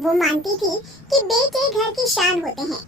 वो मानती थी कि बेटे घर की शान होते हैं।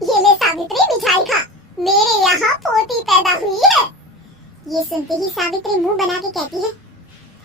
ये ले सावित्री, मिठाई खा, मेरे यहाँ पोती पैदा हुई है। ये सुनते ही सावित्री मुंह बना के कहती है,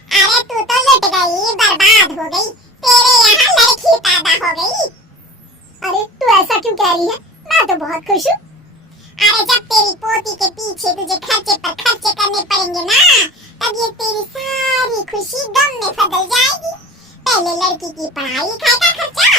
अरे तू तो लुट गई, बर्बाद हो गई, तेरे यहाँ लड़की पैदा हो गई। अरे तू ऐसा क्यों कह रही है? मैं तो बहुत खुश हूँ। अरे जब तेरी पोती के पीछे तुझे खर्चे पर खर्चे करने पड़ेंगे ना, तब ये तेरी सारी खुशी गम में बदल जाएगी। पहले लड़की की पढ़ाई लिखाई का खर्चा,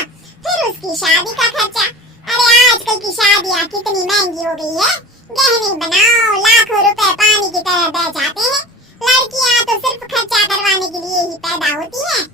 फिर उसकी शादी का खर्चा। अरे आजकल की शादियाँ कितनी महंगी हो गई है, गहने बनाओ, लाखों रुपए पानी की तरह बह जाते हैं। लड़कियाँ तो सिर्फ खर्चा करवाने के लिए ही पैदा होती हैं।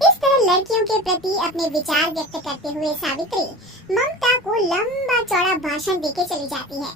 इस तरह लड़कियों के प्रति अपने विचार व्यक्त करते हुए सावित्री ममता को लंबा चौड़ा भाषण देके चली जाती है।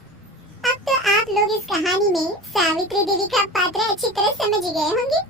अब तो आप लोग इस कहानी में सावित्री देवी का पात्र अच्छी तरह समझ गए होंगे।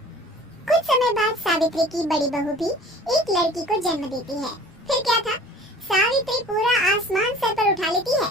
कुछ समय बाद सावित्री की बड़ी बहू भी एक लड़की को जन्म देती है। फिर क्या था, सावित्री पूरा आसमान सर पर उठा लेती है।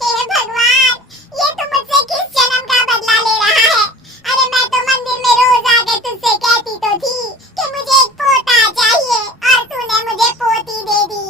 हे भगवान, ये तो मुझसे किस जन्म का बदला ले रहा है? अरे मैं तो मंदिर में रोज आकर तुझसे कहती तो थी कि मुझे एक पोता चाहिए, और तूने मुझे पोती दे दी।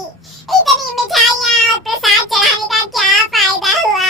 इतनी मिठाइयाँ और प्रसाद चढ़ाने का क्या फायदा हुआ?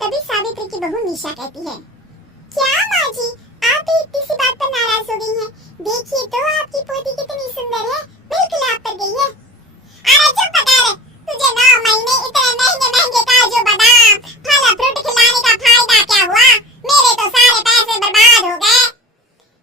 तभी सावित्री की बहू निशा कहती है, क्या माँ जी, आप भी इतनी सी बात पर नाराज हो गई हैं? देखिए तो आपकी पोती कितनी सुंदर है, बिल्कुल आप पर गई है। अरे चुप कर, तुझे 9 महीने इतने महंगे महंगे काजू बादाम फल फ्रूट खिलाने का फायदा क्या हुआ? मेरे तो सारे पैसे बर्बाद हो गए।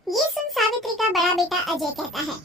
ये सुन सावित्री का बड़ा बेटा अजय कहता है,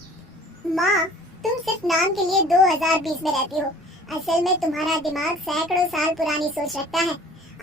माँ तुम सिर्फ नाम के लिए 2020 में रहती हो। असल में तुम्हारा दिमाग सैकड़ों साल पुरानी सोच रखता है।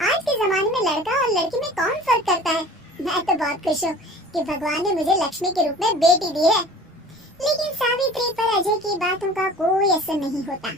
आज के जमाने में लड़का और लड़की में कौन फर्क करता है? मैं तो बहुत खुश हूँ कि भगवान ने मुझे लक्ष्मी के रूप में बेटी दी है। लेकिन सावित्री पर अजय की बातों का कोई असर नहीं होता।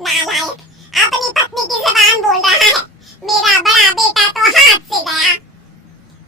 नालायक, अपनी पत्नी की ज़बान बोल रहा है। मेरा बड़ा बेटा तो हाथ से गया।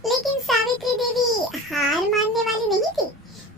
लेकिन सावित्री देवी हार मानने वाली नहीं थी।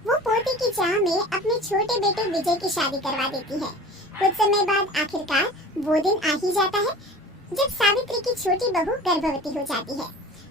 वो पोते की चाह में अपने छोटे बेटे विजय की शादी करवा देती है। कुछ समय बाद आखिरकार वो दिन आ ही जाता है जब सावित्री की छोटी बहू गर्भवती हो जाती है।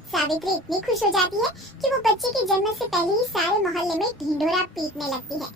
सावित्री इतनी खुश हो जाती है कि वो बच्चे के जन्म से पहले ही सारे मोहल्ले में ढिंढोरा पीटने लगती है।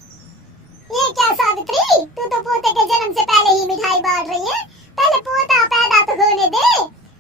ये क्या सावित्री, तू तो पोते के जन्म से पहले ही मिठाई बांट रही है। पहले पोता पैदा तो होने दे,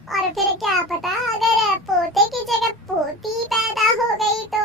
और फिर क्या पता अगर पोते की जगह पोती पैदा हो गई तो।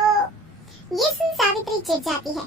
ये सुन सावित्री चिढ़ जाती है।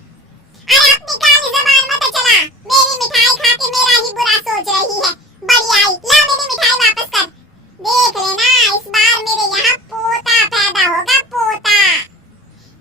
अरे अपनी काली ज़बान मत चला, मेरी मिठाई खा के मेरा ही बुरा सोच रही है। बड़ी आई, ला मेरी मिठाई वापस कर। देख लेना, इस बार मेरे यहाँ पोता पैदा होगा, पोता।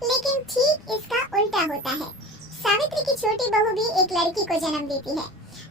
लेकिन ठीक इसका उल्टा होता है। सावित्री की छोटी बहू भी एक लड़की को जन्म देती है।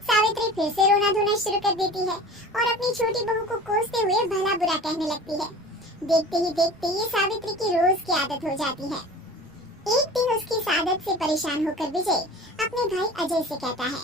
सावित्री फिर से रोना धोना शुरू कर देती है और अपनी छोटी बहू को कोसते हुए भला बुरा कहने लगती है। देखते ही देखते ये सावित्री की रोज की आदत हो जाती है। एक दिन उसकी इस आदत से परेशान होकर विजय अपने भाई अजय से कहता है,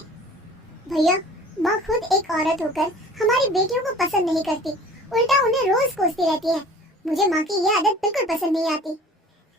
भैया माँ खुद एक औरत होकर हमारी बेटियों को पसंद नहीं करती, उल्टा उन्हें रोज कोसती रहती है। मुझे माँ की ये आदत बिल्कुल पसंद नहीं आती।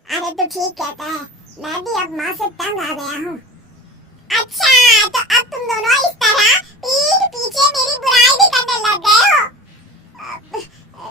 अरे तो ठीक कहता है, मैं भी अब माँ से तंग आ गया हूँ। अच्छा, तो अब तुम दोनों इस तरह पीठ पीछे मेरी बुराई भी करने लग गए हो?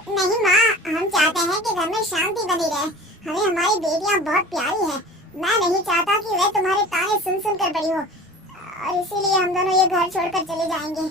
नहीं माँ, हम चाहते हैं कि घर में शांति बनी रहे। हमें हमारी बेटियाँ बहुत प्यारी हैं। मैं नहीं चाहता कि वे तुम्हारे ताने सुन सुन कर बड़ी हो, और इसीलिए हम दोनों ये घर छोड़कर चले जाएंगे।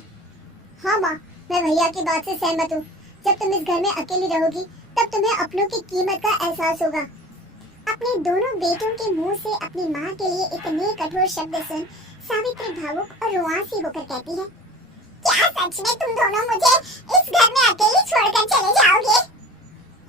हाँ माँ, मैं भैया की बात से सहमत हूँ। जब तुम इस घर में अकेली रहोगी तब तुम्हें अपनों की कीमत का एहसास होगा। अपने दोनों बेटों के मुंह से अपनी माँ के लिए इतने कठोर शब्द सुन सावित्री भावुक और रुआंसी होकर कहती है, क्या सच में तुम दोनों मुझे इस घर में अकेली छोड़कर चले जाओगे?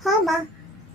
हाँ माँ।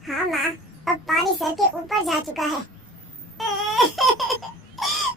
हाँ माँ, अब पानी सर के ऊपर जा चुका है।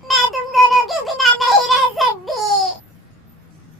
मैं तुम दोनों के बिना नहीं रह सकती।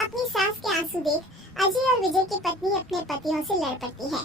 अपनी सास के आंसू देख अजय और विजय की पत्नी अपने पतियों से लड़ पड़ती है।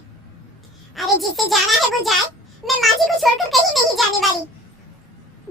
अरे जिसे जाना है वो जाए, मैं माँ जी को छोड़कर कहीं नहीं जाने वाली।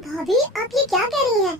भाभी आप ये क्या कह रही हैं?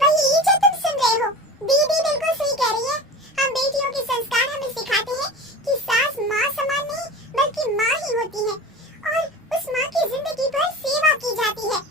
वही जो तुम सुन रहे हो, दीदी बिल्कुल सही कह रही है। हम बेटियों के संस्कार हमें सिखाते हैं कि सास माँ समान नहीं बल्कि माँ ही होती है, और उस माँ की जिंदगी भर सेवा की जाती है।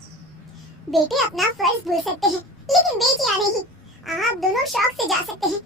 बेटे अपना फर्ज भूल सकते हैं, लेकिन बेटियाँ नहीं। आप दोनों शौक से जा सकते हैं।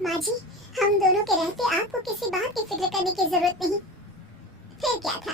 माँ जी, हम दोनों के रहते आपको किसी बात की फिक्र करने की जरूरत नहीं। फिर क्या था,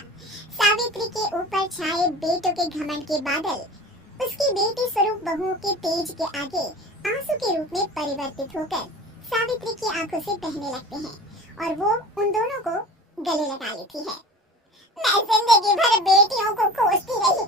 सावित्री के ऊपर छाए बेटों के घमंड के बादल उसकी बेटी स्वरूप बहुओं के तेज के आगे आंसू के रूप में परिवर्तित होकर सावित्री की आंखों से बहने लगते हैं और वो उन दोनों को गले लगा लेती है। मैं जिंदगी भर बेटियों को खोजती रही,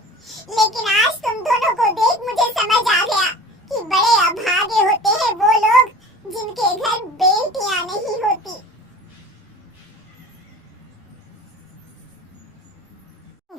लेकिन आज तुम दोनों को देख मुझे समझ आ गया कि बड़े अभागे होते हैं वो लोग जिनके घर बेटियां नहीं होती।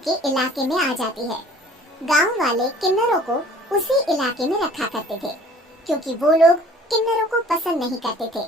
के इलाके में आ जाती है। गांव वाले किन्नरों को उसी इलाके में रखा करते थे, क्योंकि वो लोग किन्नरों को पसंद नहीं करते थे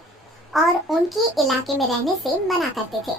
और उनके इलाके में रहने से मना करते थे।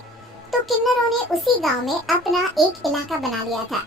तो किन्नरों ने उसी गांव में अपना एक इलाका बना लिया था।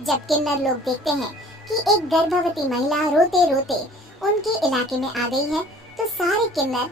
जब किन्नर लोग देखते हैं कि एक गर्भवती महिला रोते रोते उनके इलाके में आ गई है, तो सारे किन्नर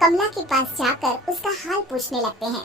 कमला के पास जाकर उसका हाल पूछने लगते हैं।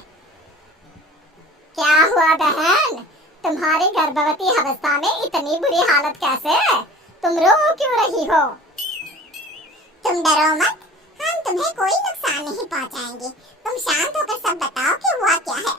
क्या हुआ बहन, तुम्हारी गर्भवती अवस्था में इतनी बुरी हालत कैसे है? तुम रो क्यों रही हो? तुम डरो मत, हम तुम्हें कोई नुकसान नहीं पहुंचाएंगे। तुम शांत होकर सब बताओ कि हुआ क्या है।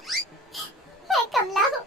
मैं कमला हूँ,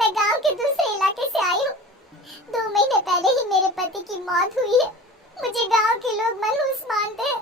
मैं गांव के दूसरे इलाके से आई हूँ। 2 महीने पहले ही मेरे पति की मौत हुई है। मुझे गांव के लोग मनहूस मानते हैं,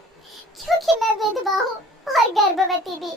क्योंकि मैं विधवा हूँ और गर्भवती भी।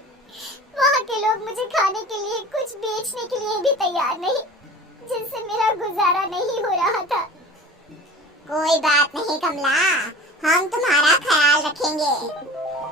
वहाँ के लोग मुझे खाने के लिए कुछ बेचने के लिए भी तैयार नहीं, जिससे मेरा गुजारा नहीं हो रहा था। कोई बात नहीं कमला, हम तुम्हारा ख्याल रखेंगे।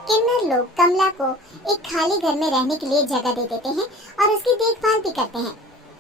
किन्नर लोग कमला को एक खाली घर में रहने के लिए जगह दे देते हैं और उसकी देखभाल भी करते हैं।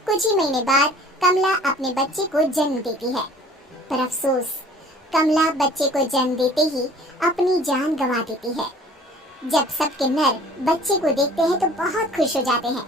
कुछ ही महीने बाद कमला अपने बच्चे को जन्म देती है, पर अफसोस कमला बच्चे को जन्म देते ही अपनी जान गंवा देती है। जब सब किन्नर बच्चे को देखते हैं तो बहुत खुश हो जाते हैं,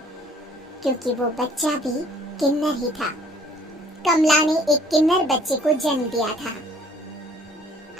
क्योंकि वो बच्चा भी किन्नर ही था। कमला ने एक किन्नर बच्चे को जन्म दिया था।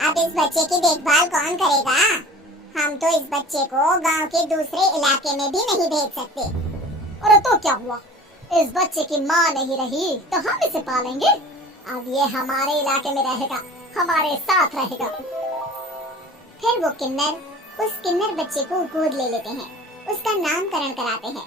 अब इस बच्चे की देखभाल कौन करेगा? हम तो इस बच्चे को गांव के दूसरे इलाके में भी नहीं भेज सकते। अरे तो क्या हुआ, इस बच्चे की माँ नहीं रही तो हम इसे पालेंगे। अब ये हमारे इलाके में रहेगा, हमारे साथ रहेगा। फिर वो किन्नर उस किन्नर बच्चे को गोद ले लेते हैं, उसका नामकरण कराते हैं।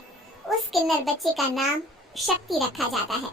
उस किन्नर बच्चे का नाम शक्ति रखा जाता है।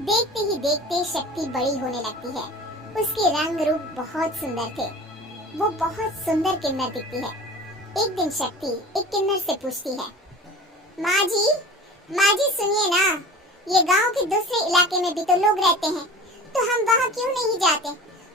देखते ही देखते शक्ति बड़ी होने लगती है। उसके रंग रूप बहुत सुंदर थे, वो बहुत सुंदर किन्नर दिखती है। एक दिन शक्ति एक किन्नर से पूछती है, माँ जी सुनिए ना, ये गांव के दूसरे इलाके में भी तो लोग रहते हैं, तो हम वहाँ क्यों नहीं जाते?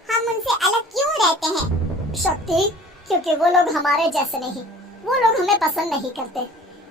हम उनसे अलग क्यों रहते हैं? शक्ति, क्योंकि वो लोग हमारे जैसे नहीं, वो लोग हमें पसंद नहीं करते,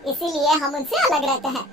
इसीलिए हम उनसे अलग रहते हैं।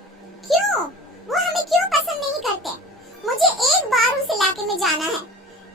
क्यों? वो हमें क्यों पसंद नहीं करते? मुझे एक बार उस इलाके में जाना है,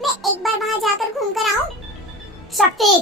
मैं एक बार वहाँ जाकर घूम कर आऊँ। शक्ति,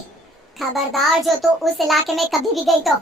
खबरदार, जो तू उस इलाके में कभी भी गई तो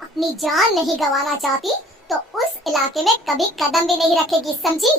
अपनी जान नहीं गंवाना चाहती तो उस इलाके में कभी कदम भी नहीं रखेगी, समझी?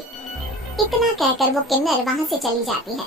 इतना कहकर वो किन्नर वहाँ से चली जाती है।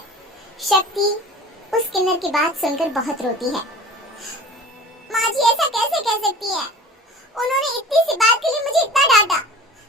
शक्ति उस किन्नर की बात सुनकर बहुत रोती है। माँ जी ऐसा कैसे कह सकती है? उन्होंने इतनी सी बात के लिए मुझे इतना डांटा।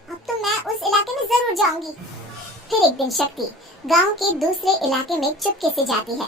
अब तो मैं उस इलाके में जरूर जाऊंगी। फिर एक दिन शक्ति गांव के दूसरे इलाके में चुपके से जाती है।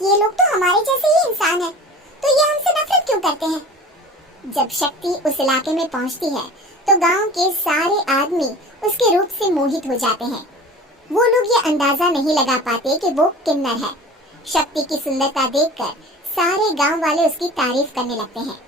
ये लोग तो हमारे जैसे ही इंसान हैं, तो ये हमसे नफरत क्यों करते हैं? जब शक्ति उस इलाके में पहुंचती है तो गांव के सारे आदमी उसके रूप से मोहित हो जाते हैं। वो लोग ये अंदाजा नहीं लगा पाते कि वो किन्नर है। शक्ति की सुंदरता देखकर सारे गांव वाले उसकी तारीफ करने लगते हैं।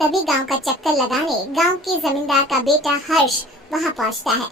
तभी गांव का चक्कर लगाने गांव के जमींदार का बेटा हर्ष वहां पहुंचता है।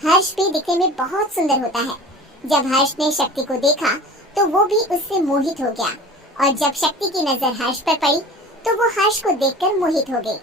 हर्ष भी दिखने में बहुत सुंदर होता है। जब हर्ष ने शक्ति को देखा तो वो भी उससे मोहित हो गया, और जब शक्ति की नजर हर्ष पर पड़ी तो वो हर्ष को देखकर मोहित हो गई।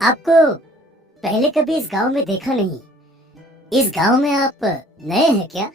आपको पहले कभी इस गांव में देखा नहीं। इस गांव में आप नए हैं क्या?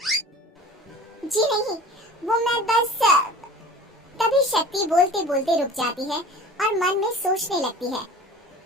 जी नहीं, वो मैं बस। तभी शक्ति बोलते बोलते रुक जाती है और मन में सोचने लगती है,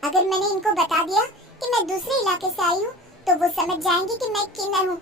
अगर मैंने इनको बता दिया कि मैं दूसरे इलाके से आई हूँ तो वो समझ जाएंगे कि मैं किन्नर हूँ,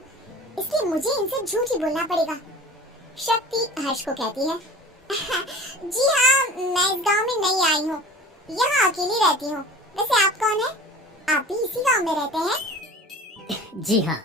इसलिए मुझे इनसे झूठ ही बोलना पड़ेगा। शक्ति हर्ष को कहती है, जी हाँ, मैं इस गांव में नई आई हूँ, यहाँ अकेली रहती हूँ। वैसे आप कौन है? आप भी इसी गांव में रहते हैं? जी हाँ,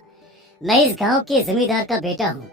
मैं इस गांव के जमींदार का बेटा हूँ।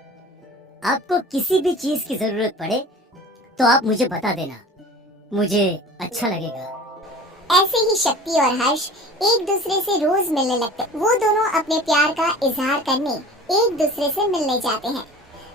आपको किसी भी चीज की जरूरत पड़े तो आप मुझे बता देना, मुझे अच्छा लगेगा। ऐसे ही शक्ति और हर्ष एक दूसरे से रोज मिलने लगते। वो दोनों अपने प्यार का इजहार करने एक दूसरे से मिलने जाते हैं।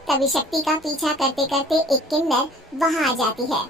तभी शक्ति का पीछा करते करते एक किन्नर वहां आ जाती है।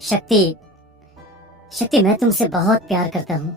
शक्ति, शक्ति, मैं तुमसे बहुत प्यार करता हूँ।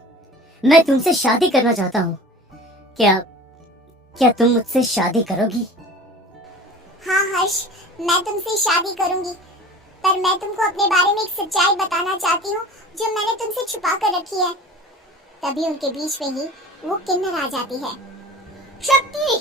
मैं तुमसे शादी करना चाहता हूँ। क्या तुम मुझसे शादी करोगी? हाँ हर्ष, मैं तुमसे शादी करूंगी, पर मैं तुमको अपने बारे में एक सच्चाई बताना चाहती हूँ जो मैंने तुमसे छुपा कर रखी है। तभी उनके बीच में ही वो किन्नर आ जाती है। शक्ति,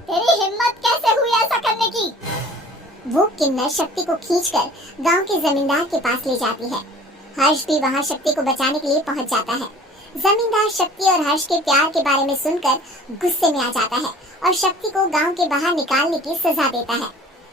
तेरी हिम्मत कैसे हुई ऐसा करने की? वो किन्नर शक्ति को खींचकर गांव के जमींदार के पास ले जाती है। हर्ष भी वहां शक्ति को बचाने के लिए पहुंच जाता है। जमींदार शक्ति और हर्ष के प्यार के बारे में सुनकर गुस्से में आ जाता है और शक्ति को गांव के बाहर निकालने की सजा देता है।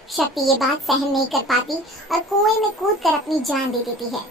शक्ति ये बात सहन नहीं कर पाती और कुएं में कूदकर अपनी जान दे देती है।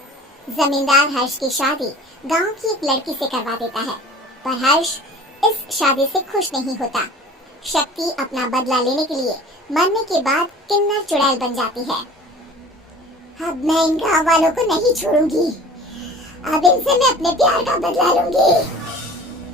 जमींदार हर्ष की शादी गांव की एक लड़की से करवा देता है, पर हर्ष इस शादी से खुश नहीं होता। शक्ति अपना बदला लेने के लिए मरने के बाद किन्नर चुड़ैल बन जाती है। अब मैं इन गाँव वालों को नहीं छोड़ूंगी, अब इनसे मैं अपने प्यार का बदला लूंगी।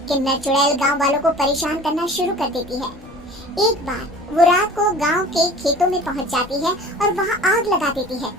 किन्नर चुड़ैल गांव वालों को परेशान करना शुरू कर देती है। एक बार वो रात को गांव के खेतों में पहुंच जाती है और वहां आग लगा देती है।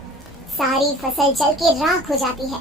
सारी फसल जल के राख हो जाती है।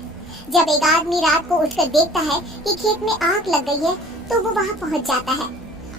जब एक आदमी रात को उठकर देखता है कि खेत में आग लग गई है तो वो वहां पहुंच जाता है।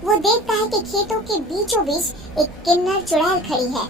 वो देखता है कि खेतों के बीचों बीच एक किन्नर चुड़ैल खड़ी है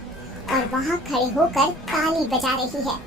और वहां खड़े होकर ताली बजा रही है।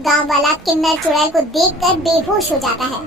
गांव वाला किन्नर चुड़ैल को देखकर बेहोश हो जाता है।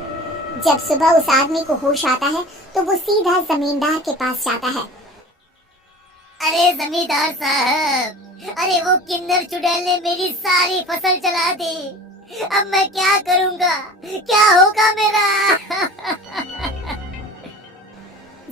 जब सुबह उस आदमी को होश आता है तो वो सीधा जमींदार के पास जाता है। अरे जमींदार साहब, अरे वो किन्नर चुड़ैल ने मेरी सारी फसल जला दी। अब मैं क्या करूंगा? क्या होगा मेरा?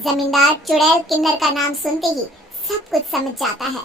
जमींदार चुड़ैल किन्नर का नाम सुनते ही सब कुछ समझ जाता है।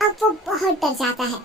अब वो बहुत डर जाता है।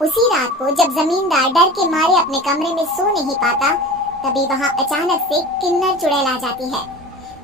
उसी रात को जब जमींदार डर के मारे अपने कमरे में सो नहीं पाता, तभी वहां अचानक से किन्नर चुड़ैल आ जाती है।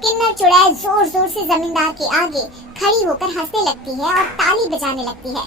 किन्नर चुड़ैल जोर जोर से जमींदार के आगे खड़ी होकर हंसने लगती है और ताली बजाने लगती है।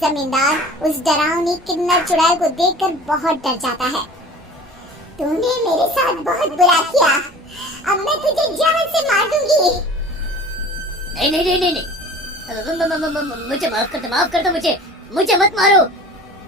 जमींदार उस डरावनी किन्नर चुड़ैल को देखकर बहुत डर जाता है। तूने मेरे साथ बहुत बुरा किया, अब मैं तुझे जान से मार दूंगी। नहीं नहीं नहीं नहीं, नहीं। मुझे माफ कर दो, मुझे मत मारो।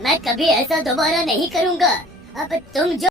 मैं कभी ऐसा दोबारा नहीं करूंगा। अब तुम जो